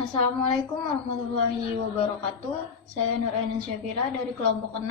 Assalamualaikum warahmatullahi wabarakatuh. Saya Nur Ainun Syafira dari kelompok 6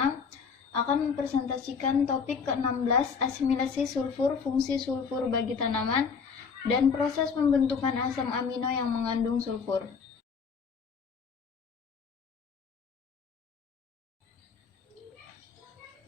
akan mempresentasikan topik ke-16, asimilasi sulfur, fungsi sulfur bagi tanaman, dan proses pembentukan asam amino yang mengandung sulfur.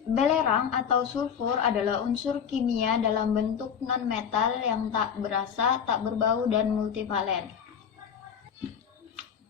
Belerang atau sulfur adalah unsur kimia dalam bentuk non-metal yang tak berasa, tak berbau, dan multivalen.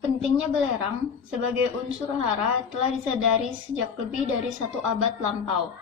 Pentingnya belerang sebagai unsur hara telah disadari sejak lebih dari 1 abad lampau.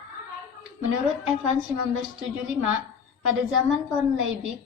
Menurut Evans 1975, pada zaman von Liebig,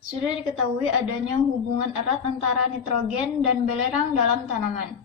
sudah diketahui adanya hubungan erat antara nitrogen dan belerang dalam tanaman.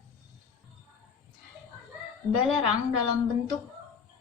Belerang dalam bentuk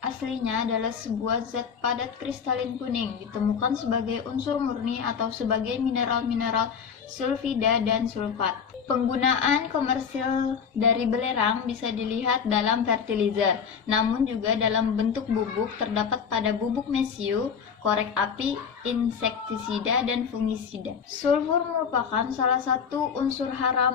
aslinya adalah sebuah zat padat kristalin kuning, ditemukan sebagai unsur murni atau sebagai mineral-mineral sulfida dan sulfat. Penggunaan komersil dari belerang bisa dilihat dalam fertilizer, namun juga dalam bentuk bubuk terdapat pada bubuk mesiu, korek api, insektisida, dan fungisida. Sulfur merupakan salah satu unsur hara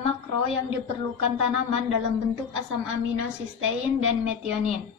makro yang diperlukan tanaman dalam bentuk asam amino sistein dan metionin.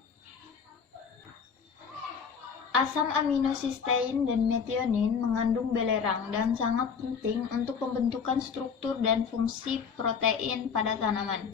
Asam amino sistein dan metionin mengandung belerang dan sangat penting untuk pembentukan struktur dan fungsi protein pada tanaman.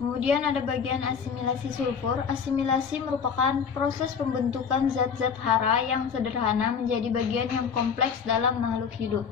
Kemudian ada bagian asimilasi sulfur. Asimilasi merupakan proses pembentukan zat-zat hara yang sederhana menjadi bagian yang kompleks dalam makhluk hidup.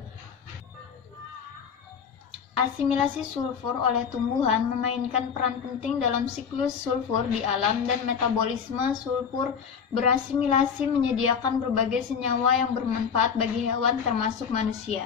Asimilasi sulfur oleh tumbuhan memainkan peran penting dalam siklus sulfur di alam, dan metabolisme sulfur berasimilasi menyediakan berbagai senyawa yang bermanfaat bagi hewan termasuk manusia.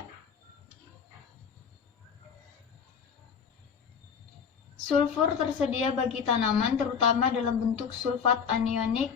Sulfur tersedia bagi tanaman terutama dalam bentuk sulfat anionik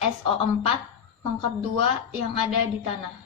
SO4 pangkat 2 yang ada di tanah.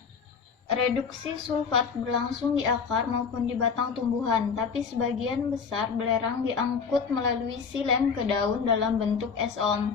Reduksi sulfat berlangsung di akar maupun di batang tumbuhan, tapi sebagian besar belerang diangkut melalui silem ke daun dalam bentuk SO4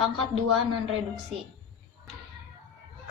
pangkat 2 non-reduksi.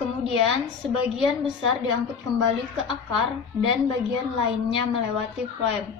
Kemudian sebagian besar diangkut kembali ke akar dan bagian lainnya melewati floem,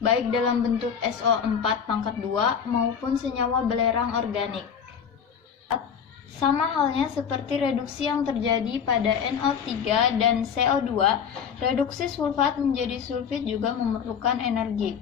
baik dalam bentuk SO4 pangkat 2 maupun senyawa belerang organik. Sama halnya seperti reduksi yang terjadi pada NO3 dan CO2, reduksi sulfat menjadi sulfit juga memerlukan energi.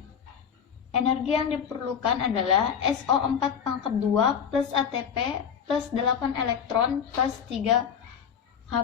Energi yang diperlukan adalah SO4 pangkat 2 plus ATP plus 8 elektron plus 3H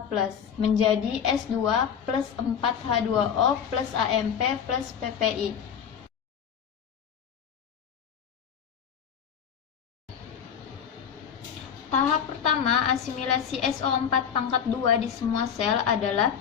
menjadi S2 plus 4H2O plus AMP plus PPI. Tahap pertama asimilasi SO4 pangkat 2 di semua sel adalah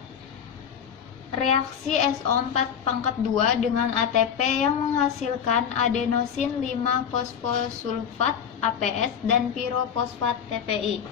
reaksi SO4 pangkat 2 dengan ATP yang menghasilkan adenosin 5-fosfosulfat APS dan pirofosfat TPI.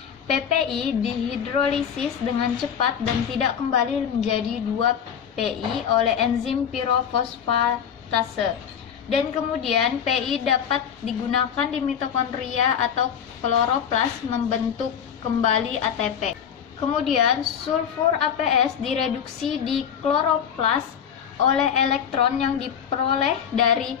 PPI dihidrolisis dengan cepat dan tidak kembali menjadi 2-PI oleh enzim pirofosfatase. Dan kemudian PI dapat digunakan di mitokondria atau kloroplas membentuk kembali ATP. Kemudian sulfur APS direduksi di kloroplas oleh elektron yang diperoleh dari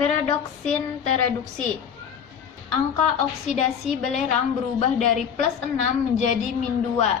piridoksin tereduksi. Angka oksidasi belerang berubah dari +6 menjadi -2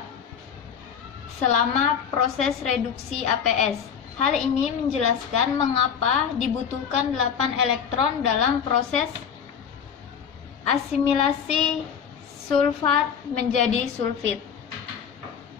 selama proses reduksi APS. Hal ini menjelaskan mengapa dibutuhkan 8 elektron dalam proses asimilasi sulfat menjadi sulfit.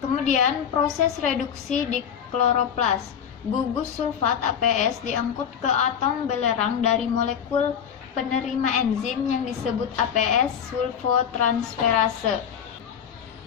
Kemudian proses reduksi di kloroplas. Gugus sulfat APS diangkut ke atom belerang dari molekul penerima enzim yang disebut APS sulfotransferase.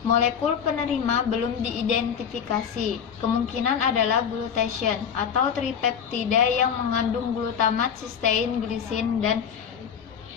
Molekul penerima belum diidentifikasi. Kemungkinan adalah glutation atau tripeptida yang mengandung glutamat, sistein, glisin, dan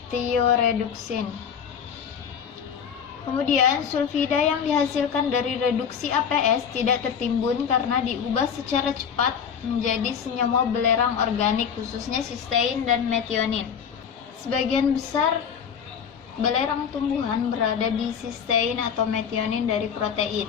thioredoxin. Kemudian sulfida yang dihasilkan dari reduksi APS tidak tertimbun karena diubah secara cepat menjadi senyawa belerang organik, khususnya sistein dan metionin. Sebagian besar belerang tumbuhan berada di sistein atau metionin dari protein.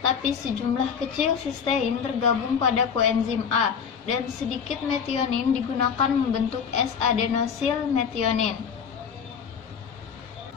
tapi sejumlah kecil sistein tergabung pada koenzim A dan sedikit metionin digunakan membentuk S-adenosil metionin.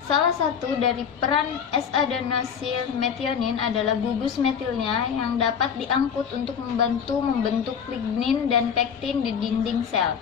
Salah satu dari peran S-adenosil metionin adalah gugus metilnya yang dapat diangkut untuk membantu membentuk lignin dan pektin di dinding sel.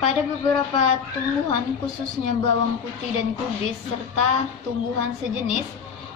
Pada beberapa tumbuhan, khususnya bawang putih dan kubis, serta tumbuhan sejenis,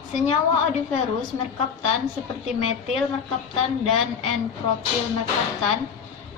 senyawa odoriferous merkaptan seperti metil merkaptan dan N-propil merkaptan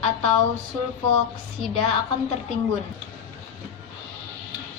atau sulfoksida akan tertimbun.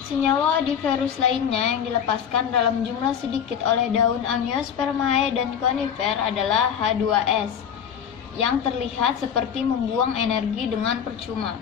Senyawa odoriferous lainnya yang dilepaskan dalam jumlah sedikit oleh daun Angiospermae dan conifer adalah H2S, yang terlihat seperti membuang energi dengan percuma,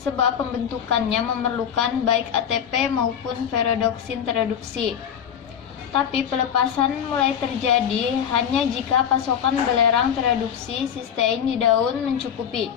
sebab pembentukannya memerlukan baik ATP maupun ferrodoksin tereduksi. Tapi pelepasan mulai terjadi hanya jika pasokan belerang tereduksi sistein di daun mencukupi,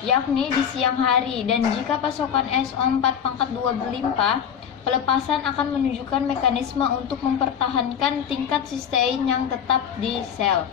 yakni di siang hari, dan jika pasokan SO4-2 berlimpah, pelepasan akan menunjukkan mekanisme untuk mempertahankan tingkat sistein yang tetap di sel.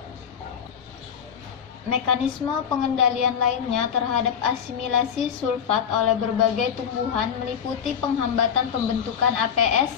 Mekanisme pengendalian lainnya terhadap asimilasi sulfat oleh berbagai tumbuhan meliputi penghambatan pembentukan APS,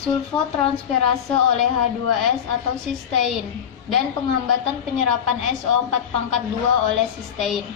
sulfotransferase oleh H2S atau sistein, dan penghambatan penyerapan SO4-2 oleh sistein.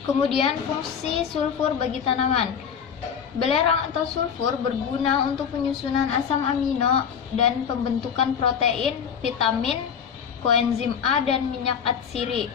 Kemudian fungsi sulfur bagi tanaman. Belerang atau sulfur berguna untuk penyusunan asam amino dan pembentukan protein, vitamin, koenzim A dan minyak atsiri.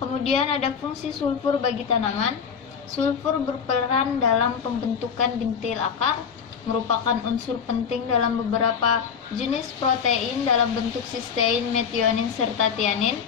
Kemudian ada fungsi sulfur bagi tanaman. Sulfur berperan dalam pembentukan bintil akar, merupakan unsur penting dalam beberapa jenis protein dalam bentuk sistein, metionin, serta tianin,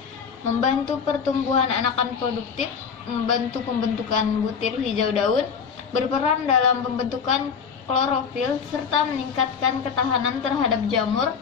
membantu pertumbuhan anakan produktif, membantu pembentukan butir hijau daun, berperan dalam pembentukan klorofil, serta meningkatkan ketahanan terhadap jamur.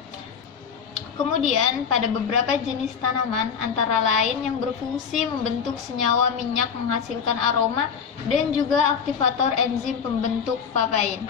Kemudian, pada beberapa jenis tanaman, antara lain yang berfungsi membentuk senyawa minyak menghasilkan aroma dan juga aktivator enzim pembentuk papain.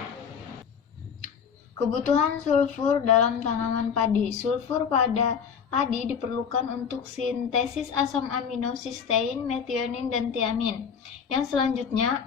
Kebutuhan sulfur dalam tanaman padi. Sulfur pada padi diperlukan untuk sintesis asam amino sistein, metionin, dan tiamin, yang selanjutnya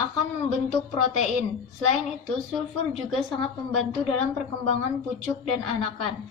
akan membentuk protein. Selain itu, sulfur juga sangat membantu dalam perkembangan pucuk dan anakan.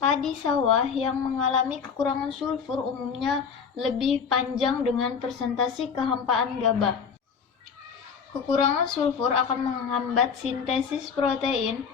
Padi sawah yang mengalami kekurangan sulfur umumnya lebih panjang dengan presentasi kehampaan gabah. Kekurangan sulfur akan menghambat sintesis protein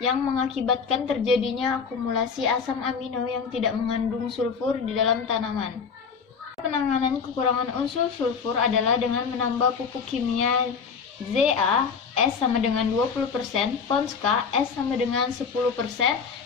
yang mengakibatkan terjadinya akumulasi asam amino yang tidak mengandung sulfur di dalam tanaman. Penanganan kekurangan unsur sulfur adalah dengan menambah pupuk kimia Za S sama dengan 20%, Ponska S sama dengan 10%,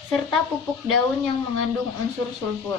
serta pupuk daun yang mengandung unsur sulfur.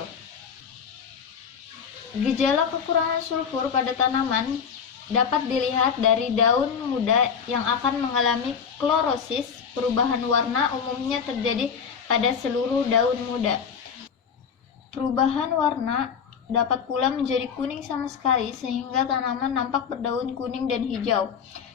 Gejala kekurangan sulfur pada tanaman dapat dilihat dari daun muda yang akan mengalami klorosis. Perubahan warna umumnya terjadi pada seluruh daun muda. Perubahan warna dapat pula menjadi kuning sama sekali sehingga tanaman nampak berdaun kuning dan hijau.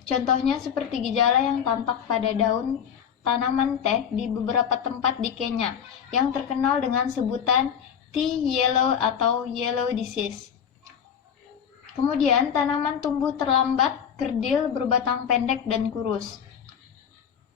Contohnya seperti gejala yang tampak pada daun tanaman teh di beberapa tempat di Kenya yang terkenal dengan sebutan tea yellow atau yellow disease. Kemudian tanaman tumbuh terlambat, kerdil, berbatang pendek dan kurus.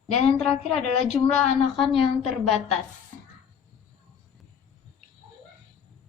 Dan yang terakhir adalah jumlah anakan yang terbatas.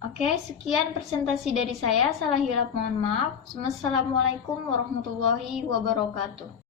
Oke, sekian presentasi dari saya. Salah hilap mohon maaf. Wassalamualaikum warahmatullahi wabarakatuh.